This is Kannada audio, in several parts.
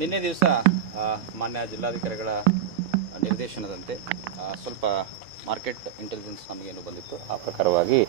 ನಿನ್ನೆ ದಿವಸ ಮಾನ್ಯ ಜಿಲ್ಲಾಧಿಕಾರಿಗಳ ನಿರ್ದೇಶನದಂತೆ ಸ್ವಲ್ಪ ಮಾರ್ಕೆಟ್ ಇಂಟೆಲಿಜೆನ್ಸ್ ನಮಗೇನು ಬಂದಿತ್ತು ಆ ಪ್ರಕಾರವಾಗಿ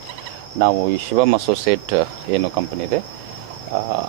ನಾವು ಈ ಶಿವಮ್ ಅಸೋಸಿಯೇಟ್ ಏನು ಕಂಪನಿ ಇದೆ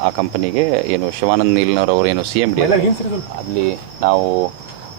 ಆ ಕಂಪನಿಗೆ ಏನು ಶಿವಾನಂದ್ ನೀಲ್ನವರವರು ಏನು CMD ಅಲ್ಲಿ ನಾವು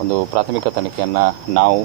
ಒಂದು ಪ್ರಾಥಮಿಕ ತನಿಖೆಯನ್ನು ನಾವು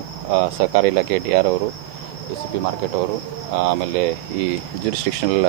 ಸಹಕಾರಿ ಇಲಾಖೆ DR ಅವರು ACP ಮಾರ್ಕೆಟ್ ಅವರು ಆಮೇಲೆ ಈ ಜ್ಯೂರಿಸ್ಡಿಕ್ಷನಲ್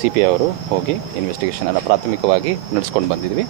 CP ಅವರು ಹೋಗಿ ಇನ್ವೆಸ್ಟಿಗೇಷನನ್ನು ಪ್ರಾಥಮಿಕವಾಗಿ ನಡೆಸ್ಕೊಂಡು ಬಂದಿದ್ವಿ.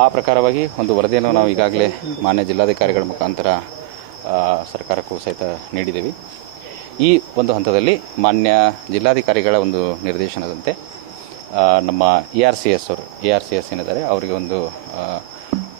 ಆ ಪ್ರಕಾರವಾಗಿ ಒಂದು ವರದಿಯನ್ನು ನಾವು ಈಗಾಗಲೇ ಮಾನ್ಯ ಜಿಲ್ಲಾಧಿಕಾರಿಗಳ ಮುಖಾಂತರ ಸರ್ಕಾರಕ್ಕೂ ಸಹಿತ ನೀಡಿದ್ದೀವಿ. ಈ ಒಂದು ಹಂತದಲ್ಲಿ ಮಾನ್ಯ ಜಿಲ್ಲಾಧಿಕಾರಿಗಳ ಒಂದು ನಿರ್ದೇಶನದಂತೆ ನಮ್ಮ ARCS ಏನಿದ್ದಾರೆ ಅವರಿಗೆ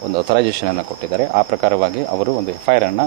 ಒಂದು ಅಥರೈಸೇಷನನ್ನು ಕೊಟ್ಟಿದ್ದಾರೆ. ಆ ಪ್ರಕಾರವಾಗಿ ಅವರು ಒಂದು FIR ಅನ್ನು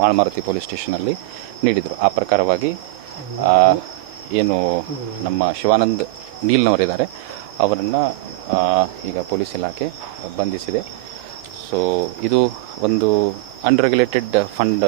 ಮಾಳಮಾರುತಿ ಪೊಲೀಸ್ ಸ್ಟೇಷನಲ್ಲಿ ನೀಡಿದರು. ಆ ಪ್ರಕಾರವಾಗಿ ಏನು ನಮ್ಮ ಶಿವಾನಂದ್ ನೀಲ್ನವರಿದ್ದಾರೆ ಅವರನ್ನು ಈಗ ಪೊಲೀಸ್ ಇಲಾಖೆ ಬಂಧಿಸಿದೆ. ಸೊ ಇದು ಒಂದು ಅನ್ರೆಗ್ಯುಲೇಟೆಡ್ ಫಂಡ್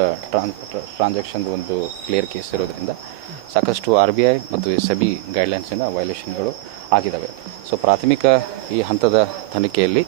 ಟ್ರಾನ್ಸಾಕ್ಷನ್ ಒಂದು ಕ್ಲಿಯರ್ ಕೇಸ್ ಇರೋದ್ರಿಂದ ಸಾಕಷ್ಟು RBI ಮತ್ತು SEBI ಗೈಡ್ಲೈನ್ಸಿನ ವೈಲೇಷನ್ಗಳು ಆಗಿದ್ದಾವೆ. ಸೊ ಪ್ರಾಥಮಿಕ ಈ ಹಂತದ ತನಿಖೆಯಲ್ಲಿ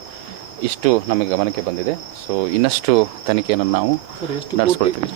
ಇಷ್ಟು ನಮಗೆ ಗಮನಕ್ಕೆ ಬಂದಿದೆ. ಸೊ ಇನ್ನಷ್ಟು ತನಿಖೆಯನ್ನು ನಾವು ನಡೆಸ್ಕೊಳ್ತೀವಿ.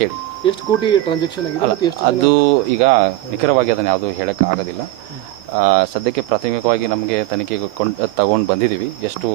ಕೇಳಿ ಎಷ್ಟು ಕೋಟಿ ಟ್ರಾನ್ಸಾಕ್ಷನ್ ಆಗಿದೆ? ಅದು ಈಗ ನಿಖರವಾಗಿ ಅದನ್ನು ಯಾವುದು ಹೇಳಕ್ಕೆ ಆಗೋದಿಲ್ಲ. ಸದ್ಯಕ್ಕೆ ಪ್ರಾಥಮಿಕವಾಗಿ ನಮಗೆ ತನಿಖೆಗೆ ತಗೊಂಡು ಬಂದಿದ್ದೀವಿ. ಎಷ್ಟು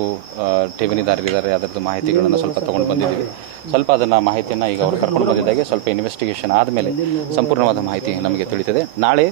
ಠೇವಣಿದಾರರಿದ್ದಾರೆ ಅದರದ್ದು ಮಾಹಿತಿಗಳನ್ನು ಸ್ವಲ್ಪ ತಗೊಂಡು ಬಂದಿದ್ದೀವಿ. ಸ್ವಲ್ಪ ಅದನ್ನು ಮಾಹಿತಿಯನ್ನು ಈಗ ಅವರು ಕರ್ಕೊಂಡು ಬಂದಿದ್ದಾಗೆ ಸ್ವಲ್ಪ ಇನ್ವೆಸ್ಟಿಗೇಷನ್ ಆದಮೇಲೆ ಸಂಪೂರ್ಣವಾದ ಮಾಹಿತಿ ನಮಗೆ ತಿಳಿತದೆ. ನಾಳೆ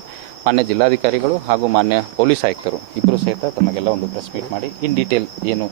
ಮಾನ್ಯ ಜಿಲ್ಲಾಧಿಕಾರಿಗಳು ಹಾಗೂ ಮಾನ್ಯ ಪೊಲೀಸ್ ಆಯುಕ್ತರು ಇಬ್ಬರು ಸಹಿತ ತಮಗೆಲ್ಲ ಒಂದು ಪ್ರೆಸ್ ಮೀಟ್ ಮಾಡಿ ಇನ್ ಡೀಟೇಲ್ ಏನು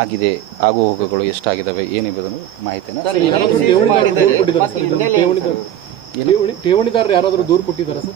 ಆಗಿದೆ, ಆಗು ಹೋಗುಗಳು ಎಷ್ಟಾಗಿದ್ದಾವೆ ಏನೆಂಬುದನ್ನು ಮಾಹಿತಿಯನ್ನು ಠೇವಣಿದಾರರು ಯಾರಾದರೂ ದೂರು ಕೊಟ್ಟಿದ್ದಾರೆ ಸರ್?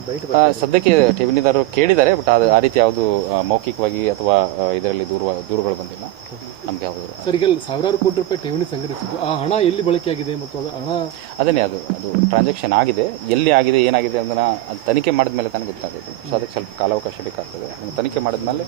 ಸದ್ಯಕ್ಕೆ ಠೇವಣಿದಾರರು ಕೇಳಿದ್ದಾರೆ, ಬಟ್ ಅದು ಆ ರೀತಿ ಯಾವುದು ಮೌಖಿಕವಾಗಿ ಅಥವಾ ಇದರಲ್ಲಿ ದೂರುಗಳು ಬಂದಿಲ್ಲ ನಮ್ಗೆ ಯಾವುದು. ಸರ್, ಈಗ ಸಾವಿರಾರು ಕೋಟಿ ರೂಪಾಯಿ ಠೇವಣಿ ಸಂಗ್ರಹಿಸಿದ್ದು ಆ ಹಣ ಎಲ್ಲಿ ಬಳಕೆಯಾಗಿದೆ ಮತ್ತು ಅದು ಹಣ ಅದನ್ನೇ ಅದು ಟ್ರಾನ್ಸಾಕ್ಷನ್ ಆಗಿದೆ, ಎಲ್ಲಿ ಆಗಿದೆ ಏನಾಗಿದೆ ಅದನ್ನ ಅದು ತನಿಖೆ ಮಾಡಿದ್ಮೇಲೆ ತಾನೇ ಗೊತ್ತಾಗುತ್ತೆ. ಸೊ ಅದಕ್ಕೆ ಸ್ವಲ್ಪ ಕಾಲಾವಕಾಶ ಬೇಕಾಗ್ತದೆ. ತನಿಖೆ ಮಾಡಿದ್ಮೇಲೆ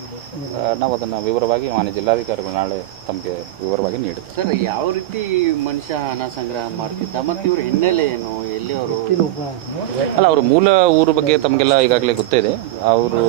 ನಾವು ಅದನ್ನು ವಿವರವಾಗಿ ಮಾನ್ಯ ಜಿಲ್ಲಾಧಿಕಾರಿಗಳು ನಾಳೆ ತಮಗೆ ವಿವರವಾಗಿ ನೀಡುತ್ತೆ. ಸರ್, ಯಾವ ರೀತಿ ಮನುಷ್ಯ ಹಣ ಸಂಗ್ರಹ ಮಾಡ್ತಿದ್ದ ಮತ್ತು ಇವ್ರ ಹಿನ್ನೆಲೆ ಏನು, ಎಲ್ಲಿ ಅವರು ಅಲ್ಲ, ಅವ್ರ ಮೂಲ ಊರು ಬಗ್ಗೆ ತಮಗೆಲ್ಲ ಈಗಾಗಲೇ ಗೊತ್ತಿದೆ. ಅವರು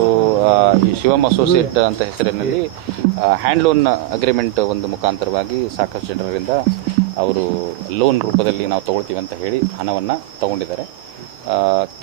ಈ ಶಿವಮ್ ಅಸೋಸಿಯೇಟ್ ಅಂತ ಹೆಸರಿನಲ್ಲಿ ಹ್ಯಾಂಡ್ ಲೋನ್ ಅಗ್ರಿಮೆಂಟ್ ಒಂದು ಮುಖಾಂತರವಾಗಿ ಸಾಕಷ್ಟು ಜನರಿಂದ ಅವರು ಲೋನ್ ರೂಪದಲ್ಲಿ ನಾವು ತಗೊಳ್ತೀವಿ ಅಂತ ಹೇಳಿ ಹಣವನ್ನು ತಗೊಂಡಿದ್ದಾರೆ.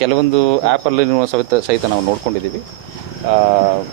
ಕೆಲವೊಂದು ಆ್ಯಪಲ್ಲಿ ಸಹಿತ ನಾವು ನೋಡ್ಕೊಂಡಿದ್ದೀವಿ.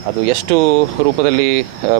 ಅದು ಎಷ್ಟು ರೂಪದಲ್ಲಿ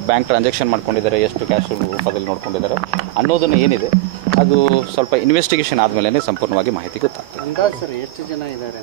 ಬ್ಯಾಂಕ್ ಟ್ರಾನ್ಸಾಕ್ಷನ್ ಮಾಡ್ಕೊಂಡಿದ್ದಾರೆ, ಎಷ್ಟು ಕ್ಯಾಶ್ ರೂಪದಲ್ಲಿ ನೋಡ್ಕೊಂಡಿದ್ದಾರೆ ಅನ್ನೋದನ್ನು ಏನಿದೆ ಅದು ಸ್ವಲ್ಪ ಇನ್ವೆಸ್ಟಿಗೇಷನ್ ಆದಮೇಲೆ ಸಂಪೂರ್ಣವಾಗಿ ಮಾಹಿತಿ ಗೊತ್ತಾಗ್ತದೆ. ಅಂದಾಜು ಸರ್ ಎಷ್ಟು ಜನ ಇದ್ದಾರೆ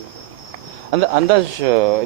ಅಂದಾಜು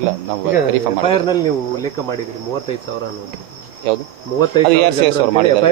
ಇಲ್ಲ, ನಾವು ವೆರಿಫೈ ಮಾಡಿ ನೀವು ಉಲ್ಲೇಖ ಮಾಡಿದ್ರಿ 35,000 ಅನ್ನೋದು ಯಾವುದು ಅದು ARCS ಅವರು ಮಾಡಿದ್ದಾರೆ.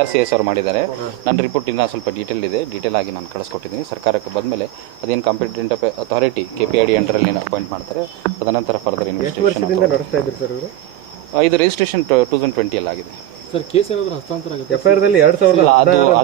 ARCS ಅವರು ಮಾಡಿದ್ದಾರೆ. ನನ್ನ ರಿಪೋರ್ಟ್ ಇನ್ನೂ ಸ್ವಲ್ಪ ಡೀಟೇಲ್ ಆಗಿ ನಾನು ಕಳಿಸ್ಕೊಟ್ಟಿದ್ದೀನಿ. ಸರ್ಕಾರಕ್ಕೆ ಬಂದಮೇಲೆ ಅದೇನು ಕಾಂಪಿಟೆಂಟ್ ಅಥಾರಿಟಿ KPID ಅಂಡರಲ್ಲಿ ಅಪಾಯಿಂಟ್ ಮಾಡ್ತಾರೆ. ತದನಂತರ ಫರ್ದರ್ ಇನ್ವೆಸ್ಟಿಗೇಷನ್. ಇದು ರಿಜಿಸ್ಟ್ರೇಷನ್ 2020 ಆಗಿದೆ. ಸರ್, ಕೇಸ್ ಏನಾದರೂ ಹಸ್ತಾಂತರ ಆಗುತ್ತೆ? FIR ದಲ್ಲಿ 2016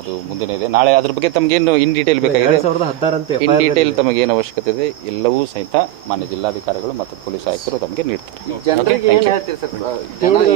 ಅದು ಮುಂದಿನ ಇದೆ. ನಾಳೆ ಅದ್ರ ಬಗ್ಗೆ ತಮಗೇನು ಇನ್ ಡೀಟೇಲ್ ಬೇಕಾಗಿದೆ, 2016 ಇನ್ ಡೀಟೇಲ್ ತಮಗೇನು ಅವಶ್ಯಕತೆ ಇದೆ ಎಲ್ಲವೂ ಸಹಿತ ಮಾನ್ಯ ಜಿಲ್ಲಾಧಿಕಾರಿಗಳು ಮತ್ತು ಪೊಲೀಸ್ ಆಯುಕ್ತರು ತಮಗೆ ನೀಡ್ತಾರೆ. ಜನರಿಗೆ ಏನು ಹೇಳ್ತೀರಿ ಸರ್?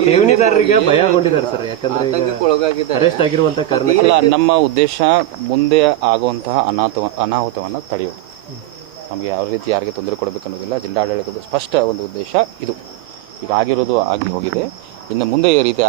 ಠೇವಣಿದಾರರಿಗೆ ಭಯಗೊಂಡಿದ್ದಾರೆ ಸರ್, ಯಾಕಂದ್ರೆ ಅರೆಸ್ಟ್ ಆಗಿರುವಂತಹ ಕಾರಣ. ಅಲ್ಲ, ನಮ್ಮ ಉದ್ದೇಶ ಮುಂದೆ ಆಗುವಂತಹ ಅನಾಹುತವನ್ನು ತಡೆಯೋದು. ನಮಗೆ ಯಾವ ರೀತಿ ಯಾರಿಗೆ ತೊಂದರೆ ಕೊಡಬೇಕನ್ನೋದಿಲ್ಲ. ಜಿಲ್ಲಾಡಳಿತದ ಸ್ಪಷ್ಟ ಒಂದು ಉದ್ದೇಶ ಇದು. ಈಗ ಆಗಿರೋದು ಆಗಿ ಹೋಗಿದೆ. ಇನ್ನು ಮುಂದೆ ಈ ರೀತಿ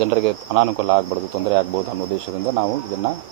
ಜನರಿಗೆ ಅನಾನುಕೂಲ ಆಗಬಾರ್ದು, ತೊಂದರೆ ಆಗ್ಬೋದು ಅನ್ನೋ ಉದ್ದೇಶದಿಂದ ನಾವು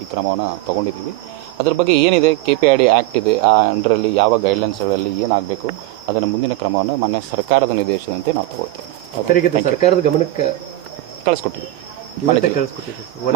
ಈ ಕ್ರಮವನ್ನು ತಗೊಂಡಿದ್ದೀವಿ. ಅದ್ರ ಬಗ್ಗೆ ಏನಿದೆ KPID ಆ್ಯಕ್ಟ್ ಇದೆ, ಆ ಅಂಡರಲ್ಲಿ ಯಾವ ಗೈಡ್ಲೈನ್ಸ್ಗಳಲ್ಲಿ ಏನಾಗಬೇಕು ಅದನ್ನು ಮುಂದಿನ ಕ್ರಮವನ್ನು ಮಾನ್ಯ ಸರ್ಕಾರದ ನಿರ್ದೇಶನದಂತೆ ನಾವು ತಗೊಳ್ತೇವೆ. ಸರ್ಕಾರದ ಗಮನಕ್ಕೆ ಕಳಿಸ್ಕೊಟ್ಟಿದ್ದೀವಿ.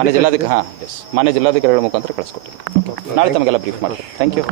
ಮಾನ್ಯ ಜಿಲ್ಲಾಧಿಕಾರಿಗಳ ಮುಖಾಂತರ ಕಳಿಸ್ಕೊಟ್ಟಿದ್ದೀವಿ. ನಾಳೆ ತಮಗೆಲ್ಲ ಬ್ರೀಫ್ ಮಾಡ್ತೀವಿ. Thank you.